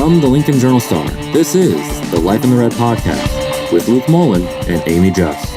From the Lincoln Journal-Star, this is the Life in the Red podcast with Luke Mullen and Amy Just.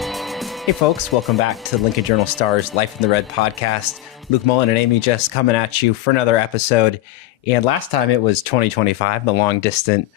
Hey folks, welcome back to Lincoln Journal-Star's Life in the Red podcast. Luke Mullen and Amy Just coming at you for another episode. And last time it was 2025, the long distant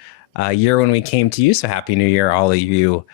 year when we came to you. So happy New Year, all of you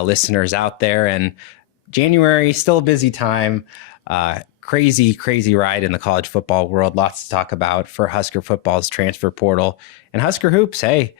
listeners out there. And January, still a busy time. Crazy ride in the college football world. Lots to talk about for Husker football's transfer portal. And Husker Hoops, hey,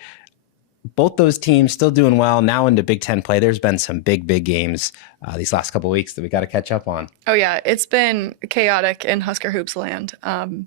both those teams still doing well now into Big Ten play. There's been some big games these last couple of weeks that we got to catch up on. Oh, yeah. It's been chaotic in Husker Hoops land. And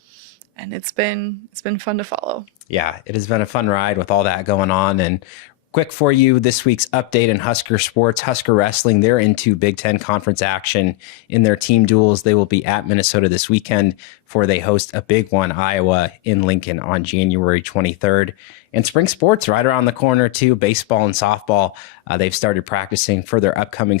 it's been fun to follow. Yeah, it has been a fun ride with all that going on. And quick for you, this week's update in Husker sports. Husker wrestling, they're into Big Ten conference action in their team duels. They will be at Minnesota this weekend before they host a big one, Iowa in Lincoln on January 23rd. And spring sports right around the corner too, baseball and softball. They've started practicing for their upcoming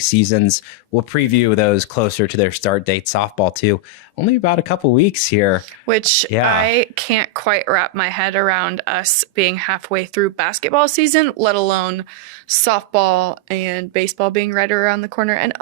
seasons. We'll preview those closer to their start date. Softball too, only about a couple weeks here. Which I can't quite wrap my head around us being halfway through basketball season, let alone softball and baseball being right around the corner. And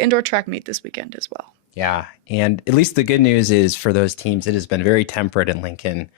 indoor track meet this weekend as well. Yeah, and at least the good news is for those teams, it has been very temperate in Lincoln.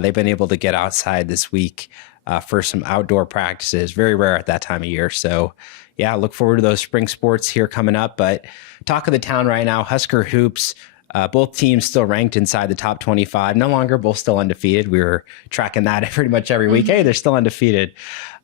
They've been able to get outside this week for some outdoor practices. Very rare at that time of year. So, yeah, look forward to those spring sports here coming up. But talk of the town right now, Husker Hoops. Both teams still ranked inside the top 25. No longer, both still undefeated. We were tracking that pretty much every week. Hey, they're still undefeated.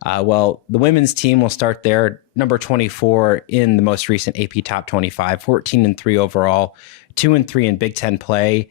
Well, the women's team will start there, number 24 in the most recent AP Top 25, 14-3 overall, 2-3 in Big Ten play.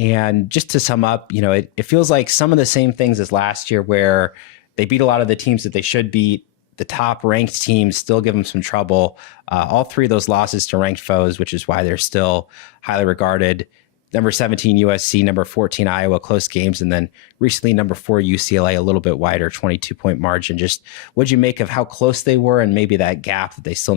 And just to sum up, it feels like some of the same things as last year where they beat a lot of the teams that they should beat. The top ranked teams still give them some trouble. All three of those losses to ranked foes, which is why they're still highly regarded. Number 17 USC, number 14 Iowa, close games. And then recently number 4 UCLA, a little bit wider, 22-point margin. Just what'd you make of how close they were and maybe that gap that they still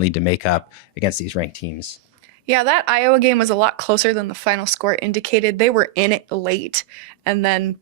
need to make up against these ranked teams? Yeah, that Iowa game was a lot closer than the final score indicated. They were in it late. And then,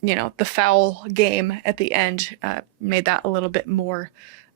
the foul game at the end made that a little bit more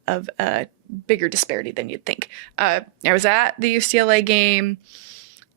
of a bigger disparity than you'd think. I was at the UCLA game.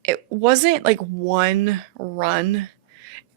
It wasn't like one run.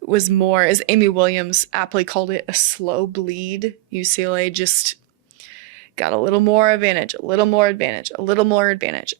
It was more, as Amy Williams aptly called it, a slow bleed. UCLA just got a little more advantage,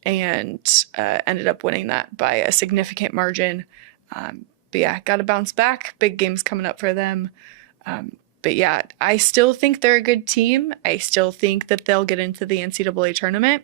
and ended up winning that by a significant margin. But yeah, got to bounce back. Big games coming up for them. But yeah, I still think they're a good team. I still think that they'll get into the NCAA tournament,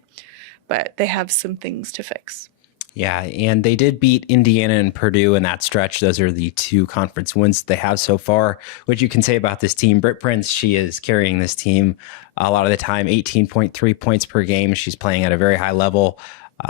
but they have some things to fix. Yeah, and they did beat Indiana and Purdue in that stretch. Those are the two conference wins they have so far. What you can say about this team, Britt Prince, she is carrying this team a lot of the time, 18.3 points per game. She's playing at a very high level.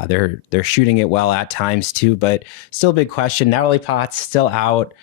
They're shooting it well at times too, but still a big question. Natalie Potts still out.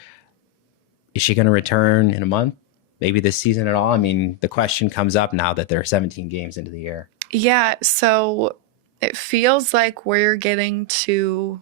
Is she going to return in a month? Maybe this season at all? I mean, the question comes up now that there are 17 games into the year. Yeah, so it feels like we're getting to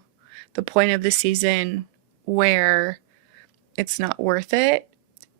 the point of the season where it's not worth it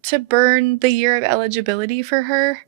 to burn the year of eligibility for her.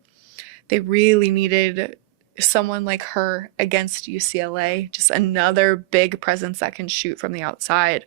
They really needed someone like her against UCLA, just another big presence that can shoot from the outside.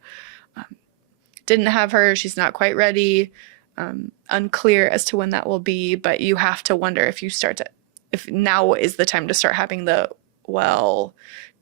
Didn't have her. She's not quite ready. Unclear as to when that will be, but you have to wonder if now is the time to start having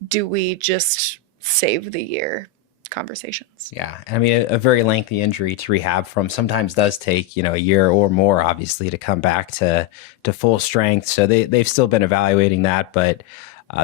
do we just save the year conversations? Yeah. I mean, a very lengthy injury to rehab from sometimes does take, a year or more, obviously, to come back to full strength. So they've still been evaluating that, but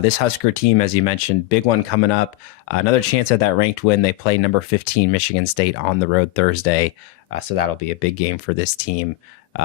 this Husker team, as you mentioned, big one coming up. Another chance at that ranked win. They play number 15 Michigan State on the road Thursday. So that'll be a big game for this team.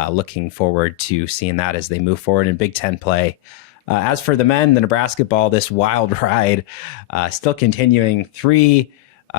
Looking forward to seeing that as they move forward in Big Ten play. As for the men, the Nebraska ball, this wild ride, still continuing. 3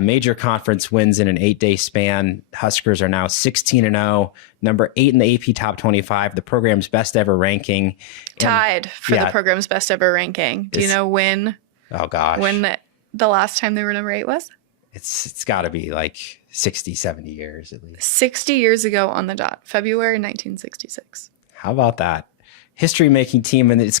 major conference wins in an 8-day span. Huskers are now 16-0, number 8 in the AP Top 25, the program's best ever ranking. Tied for the program's best ever ranking. Do you know when? Oh, gosh. When the last time they were number 8 was? It's got to be like 60, 70 years at least. 60 years ago on the dot, February 1966. How about that? History-making team, and it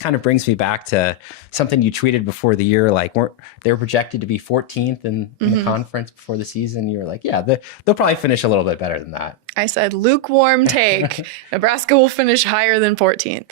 kind of brings me back to something you tweeted before the year. Like, they were projected to be 14th in the conference before the season. You were like, yeah, they'll probably finish a little bit better than that. I said, lukewarm take. Nebraska will finish higher than 14th.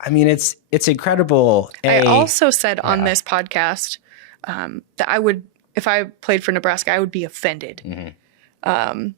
I mean, it's incredible. I also said on this podcast that I would, if I played for Nebraska, I would be offended. And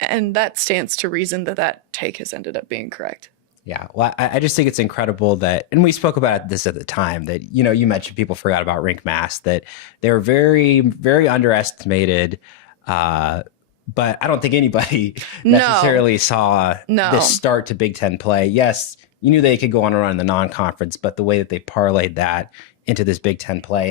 that stands to reason that take has ended up being correct. Yeah, well, I just think it's incredible that, and we spoke about this at the time, that, you mentioned people forgot about rink mass, that they were very, very underestimated. But I don't think anybody necessarily saw this start to Big Ten play. Yes, you knew they could go on a run in the non-conference, but the way that they parlayed that into this Big Ten play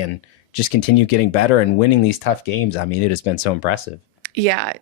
and just continue getting better and winning these tough games, I mean, it has been so impressive. Yeah,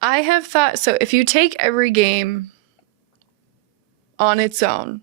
I have thought, so if you take every game on its own,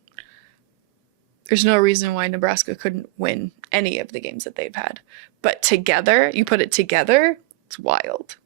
there's no reason why Nebraska couldn't win any of the games that they've had. But together, you put it together, it's wild.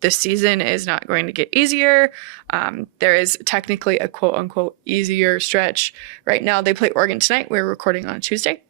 This season is not going to get easier. There is technically a quote-unquote easier stretch. Right now, they play Oregon tonight. We're recording on Tuesday.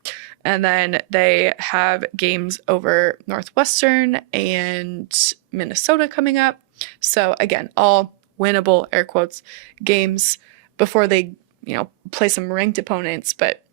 And then they have games over Northwestern and Minnesota coming up. So again, all winnable, air quotes, games before they, play some ranked opponents. But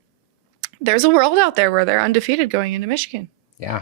there's a world out there where they're undefeated going into Michigan. Yeah.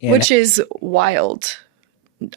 Which is wild.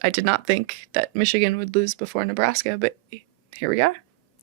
I did not think that Michigan would lose before Nebraska, but here we are.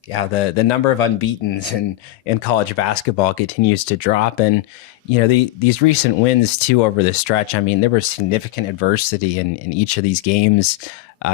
Yeah, the number of unbeatens in college basketball continues to drop. And, these recent wins, too, over the stretch, I mean, there was significant adversity in each of these games.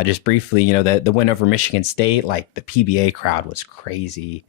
Just briefly, the win over Michigan State, like the PBA crowd was crazy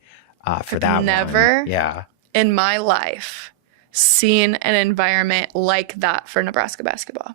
for that one. Never Yeah. in my life seen an environment like that for Nebraska basketball,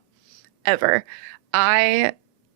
ever. I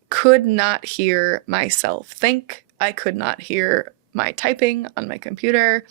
could not hear myself think. I could not hear my typing on my computer.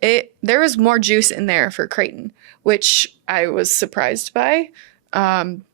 There was more juice in there for Creighton, which I was surprised by. Creighton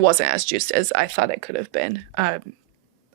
wasn't as juiced as I thought it could have been.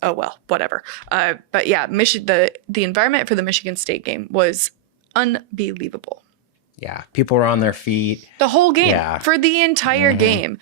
Oh well, whatever. But yeah, the environment for the Michigan State game was unbelievable. Yeah, people were on their feet the whole game. Yeah. For the entire game.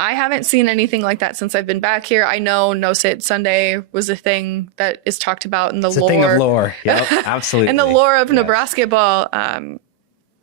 I haven't seen anything like that since I've been back here. I know No Sit Sunday was a thing that is talked about in the lore. It's a thing of lore. Yep, absolutely. In the lore of Nebraska ball.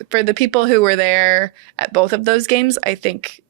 For the people who were there at both of those games, I think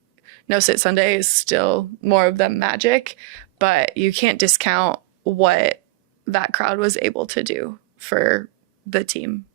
No Sit Sunday is still more of the magic, but you can't discount what that crowd was able to do for the team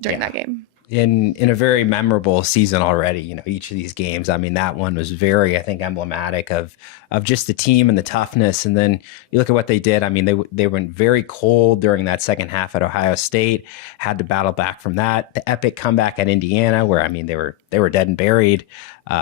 during that game. In a very memorable season already, each of these games. I mean, that one was very, I think, emblematic of just the team and the toughness. And then you look at what they did. I mean, they went very cold during that second half at Ohio State, had to battle back from that. The epic comeback at Indiana, where, I mean, they were dead and buried,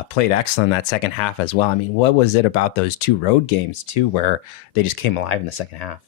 played excellent that second half as well. I mean, what was it about those two road games, too, where they just came alive in the second half?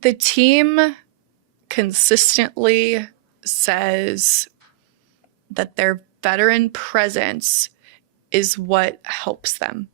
The team consistently says that their veteran presence is what helps them.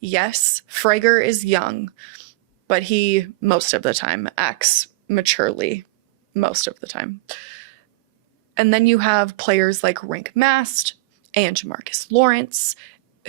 Yes, Frager is young, but he, most of the time, acts maturely most of the time. And then you have players like Rink Mast and Jamarcus Lawrence,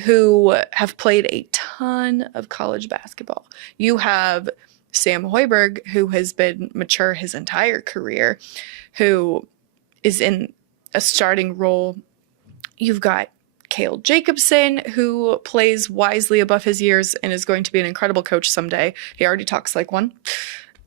who have played a ton of college basketball. You have Sam Hoiberg, who has been mature his entire career, who is in a starting role. You've got Cale Jacobson, who plays wisely above his years and is going to be an incredible coach someday. He already talks like one.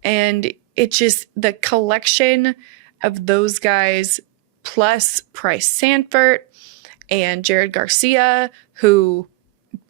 And it's just the collection of those guys, plus Price Sanford and Jared Garcia, who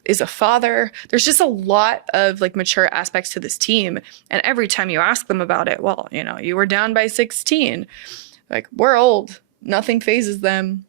is a father. There's just a lot of mature aspects to this team. And every time you ask them about it, well, you were down by 16. We're old. Nothing phases them.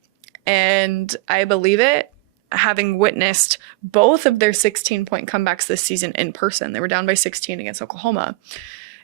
And I believe it, having witnessed both of their 16-point comebacks this season in person. They were down by 16 against Oklahoma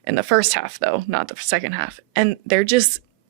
in the first half, though, not the second half. And they're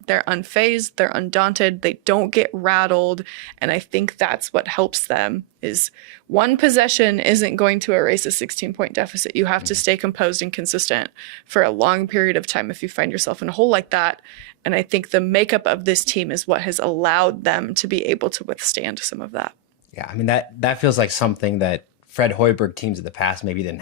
They're unfazed, they're undaunted, they don't get rattled. And I think that's what helps them is one possession isn't going to erase a 16-point deficit. You have to stay composed and consistent for a long period of time if you find yourself in a hole like that. And I think the makeup of this team is what has allowed them to be able to withstand some of that. Yeah, I mean, that feels like something that Fred Hoiberg teams of the past maybe didn't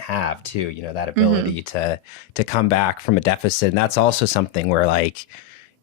have too, that ability to come back from a deficit. And that's also something where like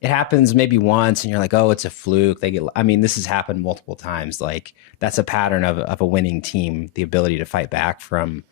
it happens maybe once and you're like, oh, it's a fluke. This has happened multiple times. Like that's a pattern of a winning team, the ability to fight back from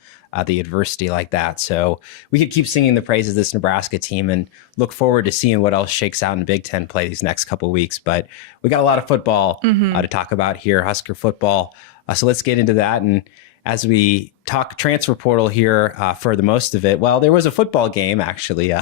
the adversity like that. So we could keep singing the praises of this Nebraska team and look forward to seeing what else shakes out in Big Ten play these next couple of weeks. But we got a lot of football to talk about here, Husker football. So let's get into that. And as we talk transfer portal here for the most of it, well, there was a football game actually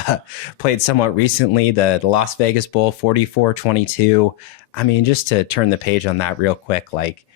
played somewhat recently, the Las Vegas Bowl, 44-22. I mean, just to turn the page on that real quick, like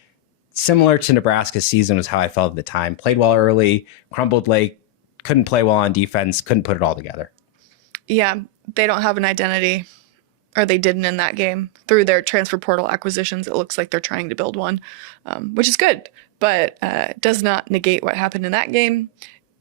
similar to Nebraska's season was how I felt at the time. Played well early, crumbled late, couldn't play well on defense, couldn't put it all together. Yeah, they don't have an identity, or they didn't in that game. Through their transfer portal acquisitions, it looks like they're trying to build one, which is good. But does not negate what happened in that game.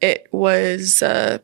It was what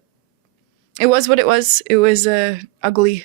it was. It was ugly.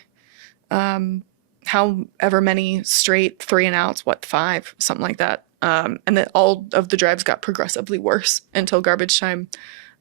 However many straight 3-and-outs, 5, something like that. And then all of the drives got progressively worse until garbage time.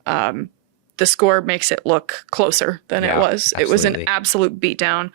The score makes it look closer than it was. Absolutely. It was an absolute beatdown.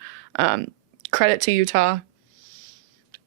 Credit to Utah.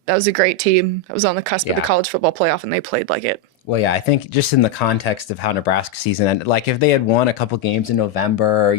That was a great team. That was on the cusp of the college football playoff, and they played like it. Well, yeah, I think just in the context of how Nebraska season ended, like if they had won a couple games in November,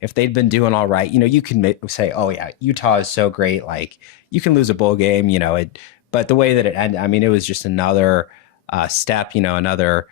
if they'd been doing all right, you can say, oh yeah, Utah is so great. Like you can lose a bowl game, but the way that it ended, I mean, it was just another step, another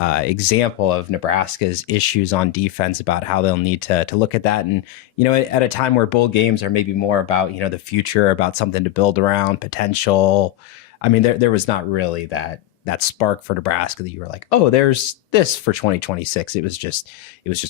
example of Nebraska's issues on defense about how they'll need to look at that. And, at a time where bowl games are maybe more about, the future, about something to build around, potential. I mean, there was not really that spark for Nebraska that you were like, oh, there's this for 2026. It was just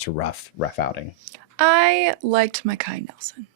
a rough outing. I liked Mekhi Nelson.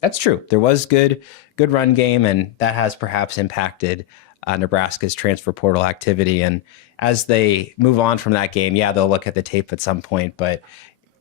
That's true. There was good run game, and that has perhaps impacted Nebraska's transfer portal activity. And as they move on from that game, they'll look at the tape at some point. But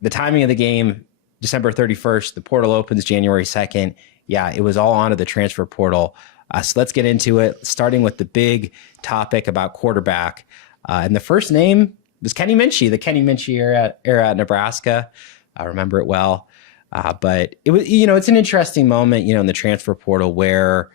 the timing of the game, December 31st, the portal opens January 2nd. Yeah, it was all onto the transfer portal. So let's get into it, starting with the big topic about quarterback. And the first name was Kenny Minchey, the Kenny Minchey era at Nebraska. I remember it well. But it was, it's an interesting moment, in the transfer portal where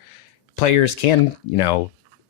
players can,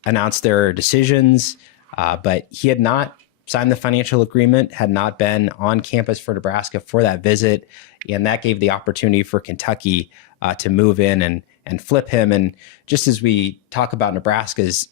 announce their decisions. But he had not signed the financial agreement, had not been on campus for Nebraska for that visit. And that gave the opportunity for Kentucky to move in and flip him. And just as we talk about Nebraska's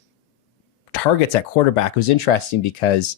targets at quarterback, it was interesting because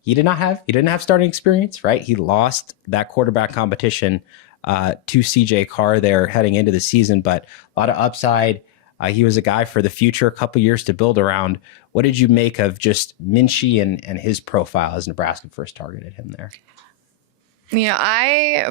he didn't have starting experience, right? He lost that quarterback competition to CJ Carr there heading into the season, but a lot of upside. He was a guy for the future, a couple years to build around. What did you make of just Minchey and his profile as Nebraska first targeted him there?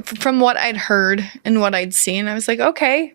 From what I'd heard and what I'd seen, I was like, okay.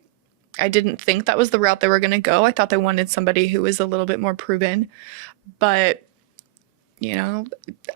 I didn't think that was the route they were going to go. I thought they wanted somebody who was a little bit more proven. But,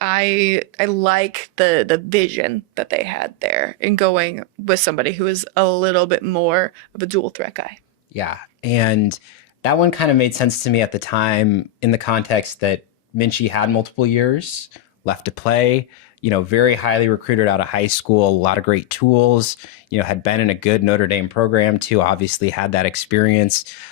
I like the vision that they had there in going with somebody who is a little bit more of a dual threat guy. Yeah. And that one kind of made sense to me at the time in the context that Minchey had multiple years left to play, very highly recruited out of high school, a lot of great tools, had been in a good Notre Dame program too, obviously had that experience.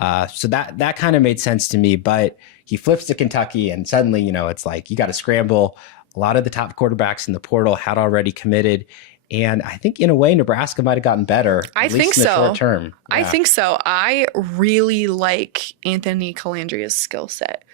So that kind of made sense to me, but he flips to Kentucky and suddenly, it's like you got to scramble. A lot of the top quarterbacks in the portal had already committed. And I think in a way, Nebraska might have gotten better. I think so. Short term. Yeah. I think so. I really like Anthony Calandria's skill set.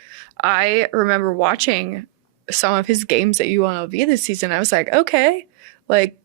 I remember watching some of his games at UNLV this season. I was like, okay, like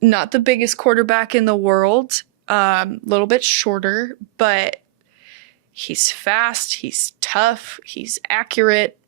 not the biggest quarterback in the world, a little bit shorter, but he's fast, he's tough, he's accurate.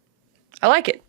I like it.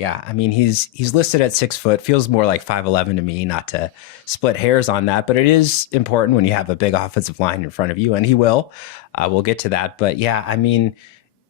Yeah, I mean, he's listed at 6 foot, feels more like 5'11" to me, not to split hairs on that, but it is important when you have a big offensive line in front of you, and he will. We'll get to that. But yeah, I mean,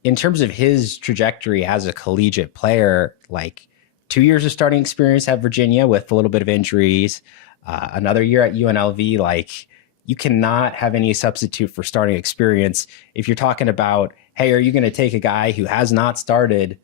in terms of his trajectory as a collegiate player, like 2 years of starting experience at Virginia with a little bit of injuries, another year at UNLV, like you cannot have any substitute for starting experience. If you're talking about, hey, are you going to take a guy who has not started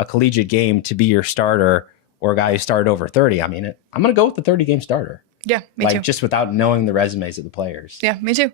a collegiate game to be your starter, or a guy who started over 30? I mean, I'm going to go with the 30-game starter. Yeah, me too. Just without knowing the resumes of the players. Yeah, me too.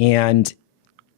And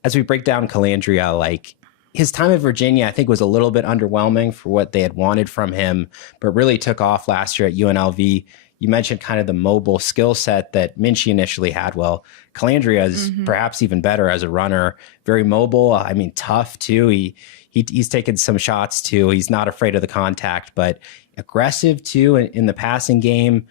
as we break down Calandria, like his time at Virginia, I think was a little bit underwhelming for what they had wanted from him, but really took off last year at UNLV. You mentioned kind of the mobile skill set that Minchie initially had. Well, Calandria is perhaps even better as a runner, very mobile. I mean, tough too. He's taken some shots too. He's not afraid of the contact, but aggressive too in the passing game.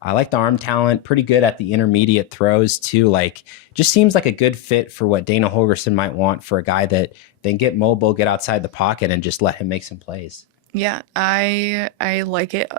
I like the arm talent, pretty good at the intermediate throws too. Like, just seems like a good fit for what Dana Holgorsen might want for a guy that then get mobile, get outside the pocket, and just let him make some plays. Yeah, I like it.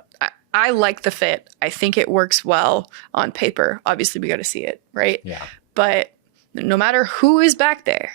I like the fit. I think it works well on paper. Obviously, we got to see it, right? Yeah. But no matter who is back there,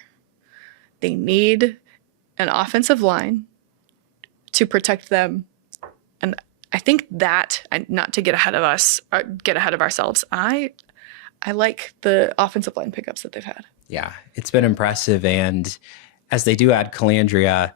they need an offensive line to protect them. And I think that, and not to get ahead of us, or get ahead of ourselves, I like the offensive line pickups that they've had. Yeah, it's been impressive. And as they do add Calandria,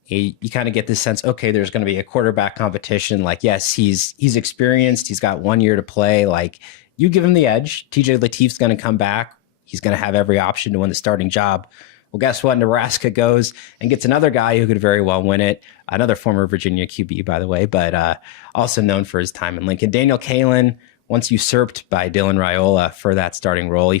you kind of get this sense, okay, there's going to be a quarterback competition. Like, yes, he's experienced. He's got 1 year to play. Like, you give him the edge. TJ Latif's going to come back. He's going to have every option to win the starting job. Well, guess what? Nebraska goes and gets another guy who could very well win it. Another former Virginia QB, by the way, but also known for his time in Lincoln. Daniel Kaelin, once usurped by Dylan Raiola for that starting role, he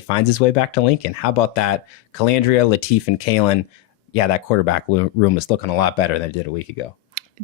finds his way back to Lincoln. How about that? Calandria, Latif, and Kaelin. Yeah, that quarterback room is looking a lot better than it did a week ago.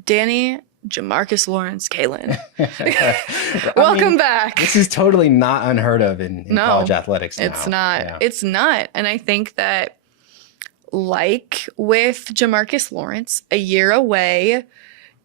Danny Jamarcus Lawrence Kaelin. Welcome back. This is totally not unheard of in college athletics now. It's not. Yeah. It's not. And I think that, like with Jamarcus Lawrence, a year away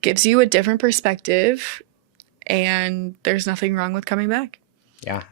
gives you a different perspective, and there's nothing wrong with coming back. Yeah.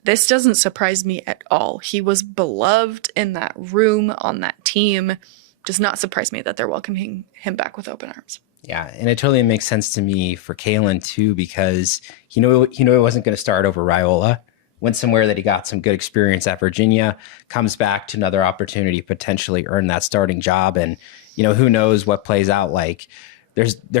This doesn't surprise me at all. He was beloved in that room, on that team. Does not surprise me that they're welcoming him back with open arms. Yeah, and it totally makes sense to me for Kaelin too, because he knew he wasn't going to start over Raiola. Went somewhere that he got some good experience at Virginia, comes back to another opportunity, potentially earn that starting job. And, who knows what plays out. Like, there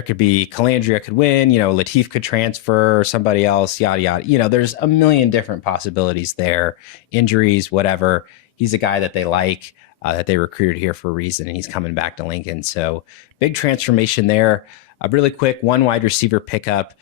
could be Calandria could win, Latif could transfer, somebody else, yada, yada. There's a million different possibilities there, injuries, whatever. He's a guy that they like, that they recruited here for a reason, and he's coming back to Lincoln. So big transformation there. Really quick, one wide receiver pickup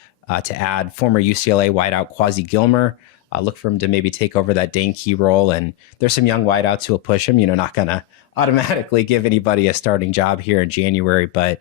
to add, former UCLA wideout Quasi Gilmer. Look for him to maybe take over that Dane Key role. And there's some young wideouts who will push him, not going to automatically give anybody a starting job here in January, but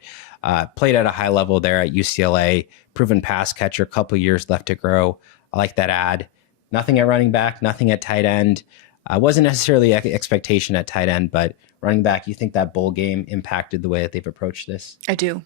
played at a high level there at UCLA, proven pass catcher, couple years left to grow. I like that ad. Nothing at running back, nothing at tight end. Wasn't necessarily expectation at tight end, but running back, you think that bowl game impacted the way that they've approached this? I do.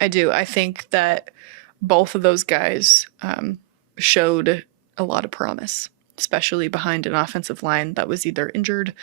I think that both of those guys showed a lot of promise, especially behind an offensive line that was either injured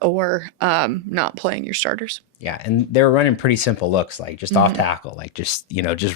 or not playing your starters. Yeah, and they were running pretty simple looks, like just off tackle, like just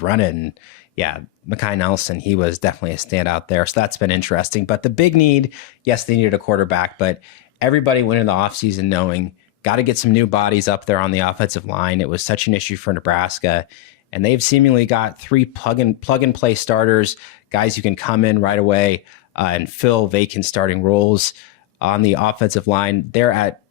run it. And yeah, Mekhi Nelson, he was definitely a standout there. So that's been interesting. But the big need, yes, they needed a quarterback, but everybody went in the offseason knowing got to get some new bodies up there on the offensive line. It was such an issue for Nebraska. And they've seemingly got 3 plug and play starters, guys who can come in right away and fill vacant starting roles on the offensive line. They're at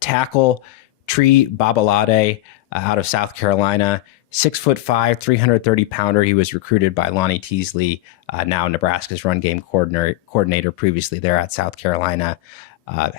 tackle, Tree Babalade out of South Carolina, 6'5", 330-pounder. He was recruited by Lonnie Teasley, now Nebraska's run game coordinator previously there at South Carolina.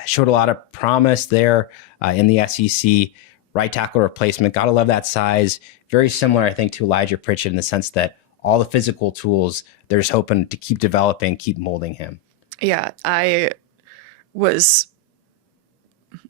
Showed a lot of promise there in the SEC. Right tackle replacement. Got to love that size. Very similar, I think, to Elijah Pritchett in the sense that all the physical tools, they're just hoping to keep developing, keep molding him. Yeah, I'm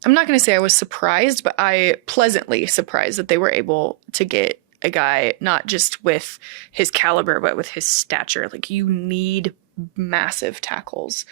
not going to say I was surprised, but I pleasantly surprised that they were able to get a guy, not just with his caliber, but with his stature. Like, you need massive tackles.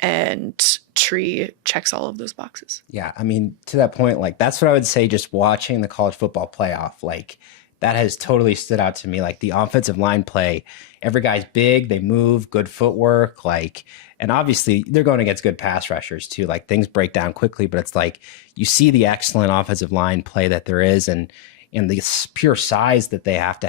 And Tree checks all of those boxes. Yeah, I mean, to that point, like, that's what I would say just watching the college football playoff. Like, that has totally stood out to me. Like, the offensive line play, every guy's big, they move, good footwork, like, and obviously they're going against good pass rushers too. Like, things break down quickly, but it's like you see the excellent offensive line play that there is, and the pure size that they have to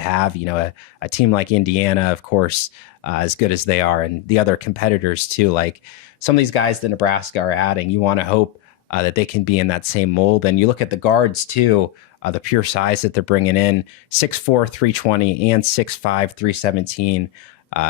have. You know, a team like Indiana, of course, as good as they are, and the other competitors too. Like, some of these guys that Nebraska are adding, you want to hope that they can be in that same mold. And you look at the guards too, the pure size that they're bringing in, 6'4", 320 and 6'5", 317.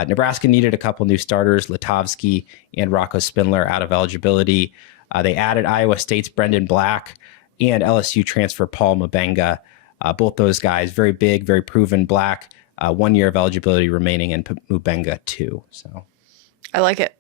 Nebraska needed a couple new starters, Litovsky and Rocco Spindler, out of eligibility. They added Iowa State's Brendan Black and LSU transfer Paul Mabenga. Both those guys, very big, very proven. Black, 1 year of eligibility remaining, and Mabenga 2. So I like it.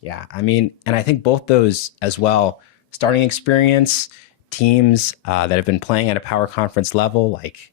Yeah, I mean, and I think both those as well, starting experience, teams that have been playing at a power conference level, like,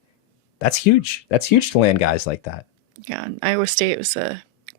that's huge. That's huge to land guys like that. Yeah, Iowa State was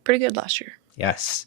pretty good last year. Yes.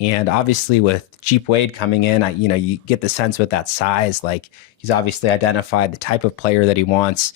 And obviously with Jeep Wade coming in, you get the sense with that size, like, he's obviously identified the type of player that he wants.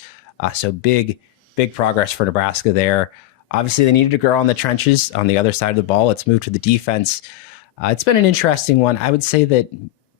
So big progress for Nebraska there. Obviously they needed to grow on the trenches on the other side of the ball. Let's move to the defense. It's been an interesting one. I would say that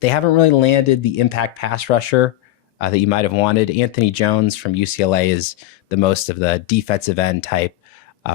they haven't really landed the impact pass rusher that you might have wanted. Anthony Jones from UCLA is the most of the defensive end type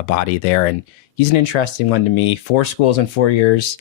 body there. And he's an interesting one to me. 4 schools in 4 years,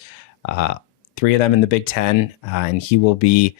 3 of them in the Big Ten. And he will be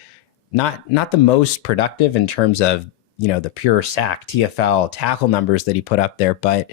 not the most productive in terms of, the pure sack, TFL, tackle numbers that he put up there. But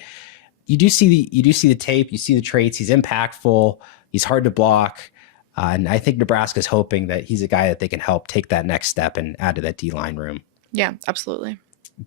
you do see the tape, you see the traits. He's impactful. He's hard to block. And I think Nebraska's hoping that he's a guy that they can help take that next step and add to that D-line room. Yeah, absolutely.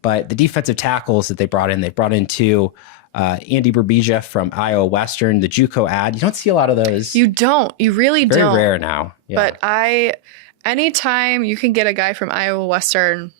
But the defensive tackles that they brought in two, Andy Burbija from Iowa Western, the JUCO ad. You don't see a lot of those. You don't. You really don't. Very rare now. Yeah. But anytime you can get a guy from Iowa Western,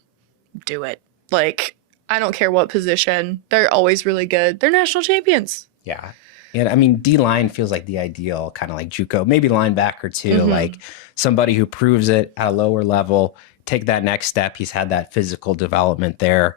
do it. Like, I don't care what position. They're always really good. They're national champions. Yeah. And I mean, D-line feels like the ideal, kind of like JUCO, maybe linebacker too, like somebody who proves it at a lower level, take that next step. He's had that physical development there.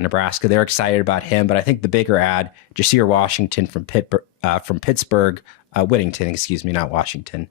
Nebraska, they're excited about him, but I think the bigger ad, Jasir Washington from Pittsburgh, Whittington, excuse me, not Washington,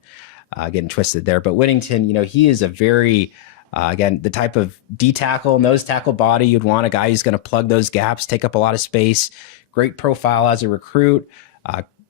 getting twisted there, but Whittington, he is a very, again, the type of D-tackle, nose tackle body you'd want, a guy who's going to plug those gaps, take up a lot of space, great profile as a recruit,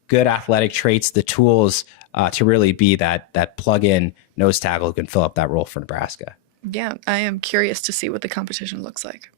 good athletic traits, the tools to really be that plug-in nose tackle who can fill up that role for Nebraska. Yeah, I am curious to see what the competition looks like.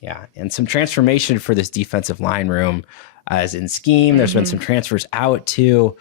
Yeah, and some transformation for this defensive line room as in scheme. There's been some transfers out too.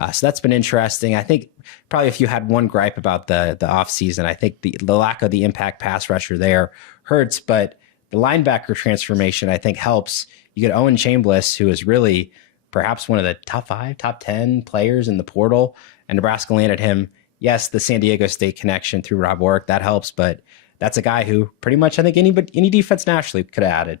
So that's been interesting. I think probably if you had one gripe about the offseason, I think the lack of the impact pass rusher there hurts, but the linebacker transformation I think helps. You get Owen Chambliss, who is really perhaps one of the top 5, top 10 players in the portal, and Nebraska landed him. Yes, the San Diego State connection through Rob Warwick, that helps, but that's a guy who pretty much I think any defense nationally could have added.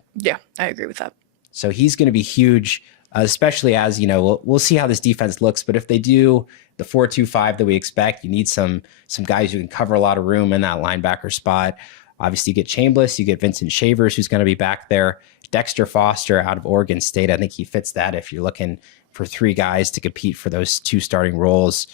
Yeah, I agree with that. So he's going to be huge, especially as, we'll see how this defense looks, but if they do the 4-2-5 that we expect, you need some guys who can cover a lot of room in that linebacker spot. Obviously, you get Chambliss, you get Vincent Shavers, who's going to be back there. Dexter Foster out of Oregon State. I think he fits that if you're looking for 3 guys to compete for those 2 starting roles.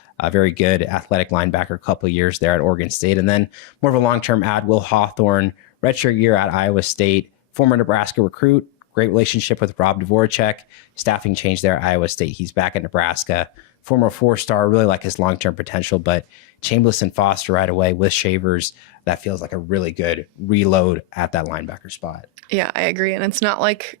Very good athletic linebacker, a couple of years there at Oregon State. And then more of a long-term ad, Will Hawthorne, redshirt year at Iowa State, former Nebraska recruit, great relationship with Rob Dvorak. Staffing change there at Iowa State. He's back at Nebraska. Former 4-star, really like his long-term potential, but Chambliss and Foster right away with Shavers, that feels like a really good reload at that linebacker spot. Yeah, I agree. And it's not like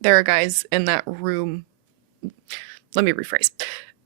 there are guys in that room. Let me rephrase.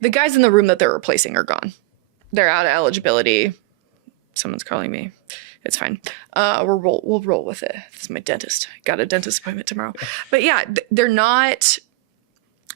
The guys in the room that they're replacing are gone. They're out of eligibility. Someone's calling me. It's fine. We'll roll with it. This is my dentist. Got a dentist appointment tomorrow. But yeah, they're not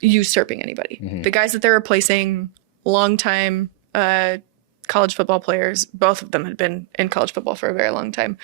usurping anybody. The guys that they're replacing, longtime college football players, both of them had been in college football for a very long time.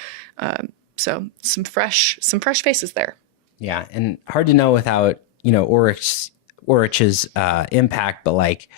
So some fresh faces there. Yeah, and hard to know without, Orich's impact, but like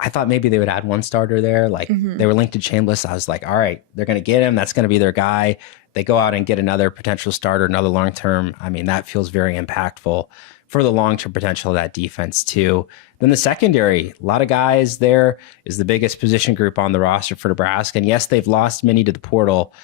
I thought maybe they would add one starter there. Like they were linked to Chambliss. I was like, all right, they're going to get him. That's going to be their guy. They go out and get another potential starter, another long-term. I mean, that feels very impactful for the long-term potential of that defense too. Then the secondary, a lot of guys there, is the biggest position group on the roster for Nebraska. And yes, they've lost many to the portal,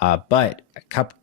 but a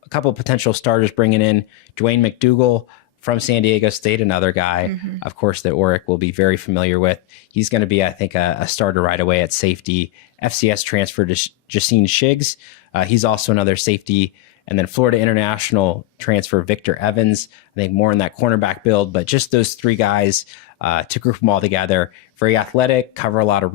couple potential starters bringing in Dwayne McDougal from San Diego State, another guy, of course, that Orich will be very familiar with. He's going to be, I think, a starter right away at safety. FCS transfer to Jacine Shiggs. He's also another safety. And then Florida International transfer Victor Evans. I think more in that cornerback build, but just those three guys to group them all together. Very athletic, cover a lot of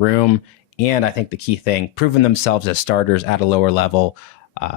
room. And I think the key thing, proven themselves as starters at a lower level.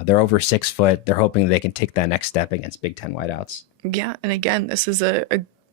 They're over 6 foot. They're hoping they can take that next step against Big Ten wideouts. Yeah, and again, this is a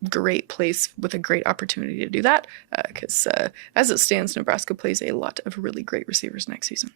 great place with a great opportunity to do that because as it stands, Nebraska plays a lot of really great receivers next season.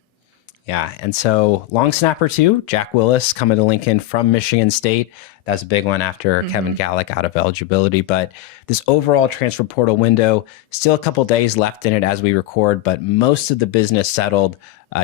Yeah, and so long snapper too, Jack Willis coming to Lincoln from Michigan State. That was a big one after Kevin Gallick out of eligibility. But this overall transfer portal window, still a couple days left in it as we record, but most of the business settled,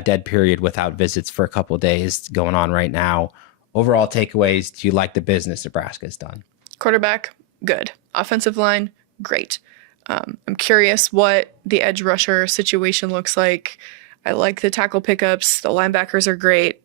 dead period without visits for a couple days going on right now. Overall takeaways, do you like the business Nebraska's done? Quarterback, good. Offensive line, great. I'm curious what the edge rusher situation looks like. I like the tackle pickups. The linebackers are great.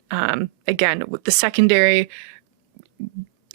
Again, with the secondary,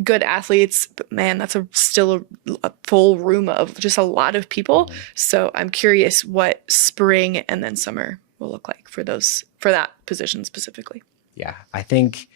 good athletes, but man, that's still a full room of just a lot of people. So I'm curious what spring and then summer will look like for that position specifically. Yeah, I think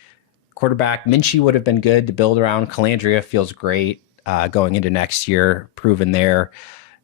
quarterback Minchie would have been good to build around. Calandria feels great going into next year, proven there.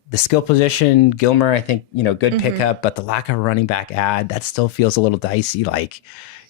The skill position, Gilmer, I think, good pickup, but the lack of a running back ad, that still feels a little dicey. Like,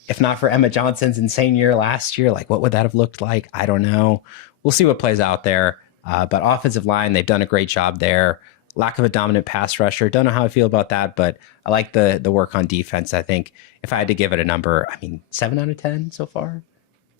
if not for Emmett Johnson's insane year last year, like what would that have looked like? I don't know. We'll see what plays out there. But offensive line, they've done a great job there. Lack of a dominant pass rusher. Don't know how I feel about that, but I like the work on defense. I think if I had to give it a number, 7 out of 10 so far.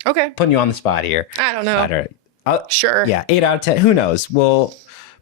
Okay. Putting you on the spot here. I don't know. Sure. Yeah, 8 out of 10. Who knows?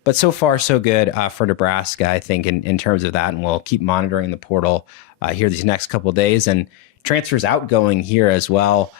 But so far, so good for Nebraska, I think, in terms of that. And we'll keep monitoring the portal here these next couple of days. And transfers outgoing here as well.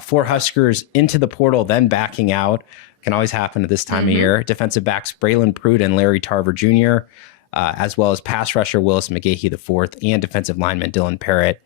4 Huskers into the portal, then backing out. Can always happen at this time of year. Defensive backs Braylon Pruitt and Larry Tarver Jr., as well as pass rusher Willis McGahee IV and defensive lineman Dylan Parrott.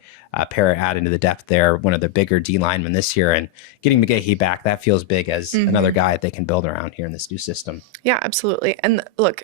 Parrott added to the depth there, one of the bigger D linemen this year, and getting McGahee back, that feels big as another guy that they can build around here in this new system. Yeah, absolutely. And look,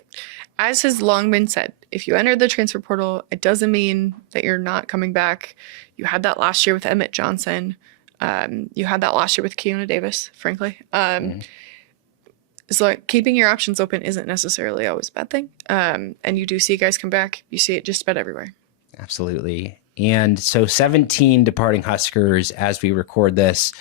as has long been said, if you enter the transfer portal, it doesn't mean that you're not coming back. You had that last year with Emmett Johnson. You had that last year with Keona Davis, frankly. So like, keeping your options open isn't necessarily always a bad thing. And you do see guys come back. You see it just about everywhere. Absolutely. And so 17 departing Huskers as we record this.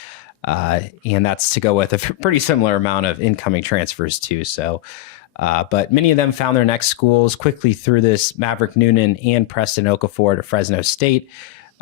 And that's to go with a pretty similar amount of incoming transfers too. So, but many of them found their next schools quickly through this. Maverick Noonan and Preston Okafor to Fresno State.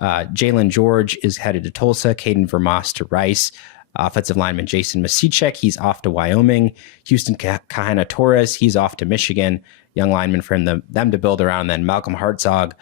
Jalen George is headed to Tulsa. Caden Vermas to Rice. Offensive lineman Jason Masicek, he's off to Wyoming. Houston Kahana Torres, he's off to Michigan. Young lineman for them to build around. Then Malcolm Hartzog,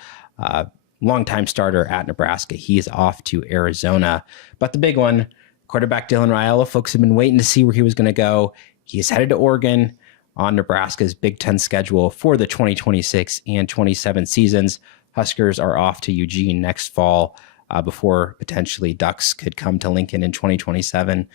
longtime starter at Nebraska, he's off to Arizona. But the big one, quarterback Dylan Raiola, folks have been waiting to see where he was going to go. He is headed to Oregon on Nebraska's Big Ten schedule for the 2026 and 27 seasons. Huskers are off to Eugene next fall. Before potentially Ducks could come to Lincoln in 2027.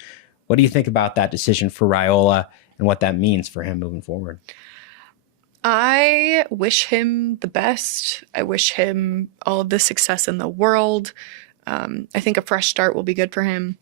What do you think about that decision for Raiola and what that means for him moving forward? I wish him the best. I wish him all of the success in the world. I think a fresh start will be good for him.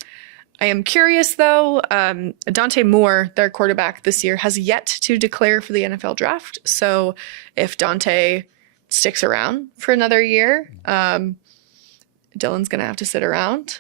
I am curious, though. Dante Moore, their quarterback this year, has yet to declare for the NFL draft. So if Dante sticks around for another year, Dylan's going to have to sit around,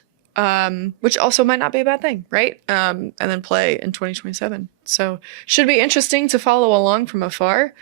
which also might not be a bad thing, right? And then play in 2027. So should be interesting to follow along from afar.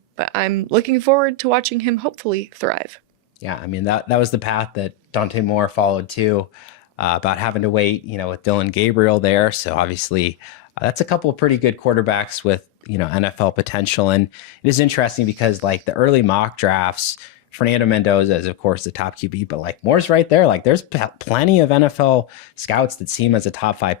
But I'm looking forward to watching him hopefully thrive. Yeah, that was the path that Dante Moore followed too, about having to wait, with Dylan Gabriel there. So obviously That's a couple of pretty good quarterbacks with, NFL potential. And it is interesting because like the early mock drafts, Fernando Mendoza is of course the top QB, but like Moore's right there. Like there's plenty of NFL scouts that see him as a top 5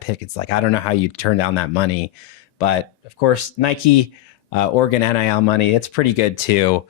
pick. It's like, I don't know how you turn down that money, but of course Nike, Oregon NIL money, it's pretty good too.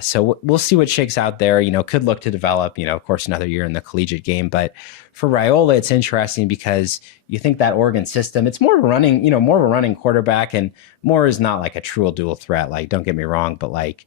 So we'll see what shakes out there. Could look to develop, of course, another year in the collegiate game. But for Raiola, it's interesting because you think that Oregon system, it's more of a running quarterback, and Moore is not like a true dual threat. Like, don't get me wrong, but like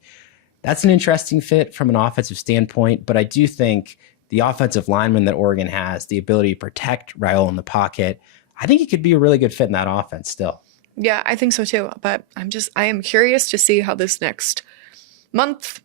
that's an interesting fit from an offensive standpoint. But I do think the offensive lineman that Oregon has, the ability to protect Raiola in the pocket, I think he could be a really good fit in that offense still. Yeah, I think so too. But I am curious to see how this next month,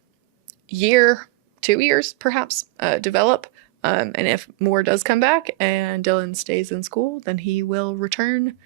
year, 2 years perhaps develop. And if Moore does come back and Dylan stays in school, then he will return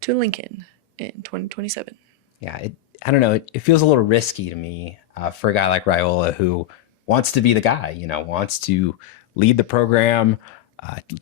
to Lincoln in 2027. Yeah, I don't know. It feels a little risky to me for a guy like Raiola who wants to be the guy, wants to lead the program,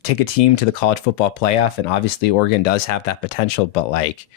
take a team to the college football playoff. And obviously Oregon does have that potential, but like,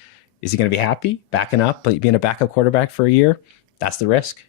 is he going to be happy backing up, being a backup quarterback for a year? That's the risk.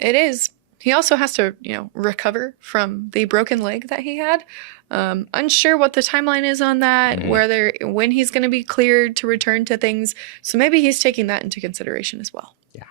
It is. He also has to, recover from the broken leg that he had. Unsure what the timeline is on that, when he's going to be cleared to return to things. So maybe he's taking that into consideration as well. Yeah,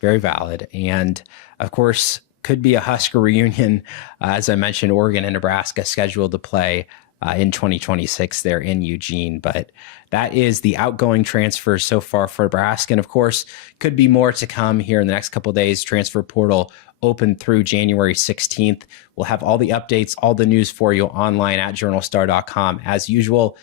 very valid. And of course, could be a Husker reunion. As I mentioned, Oregon and Nebraska scheduled to play in 2026 there in Eugene. But that is the outgoing transfers so far for Nebraska. And of course, could be more to come here in the next couple of days. Transfer portal open through January 16th. We'll have all the updates, all the news for you online at journalstar.com as usual.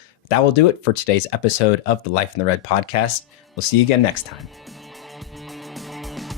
That will do it for today's episode of the Life in the Red podcast. We'll see you again next time.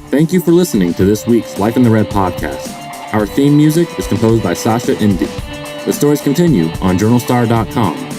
Thank you for listening to this week's Life in the Red podcast. Our theme music is composed by Sasha Indy. The stories continue on journalstar.com.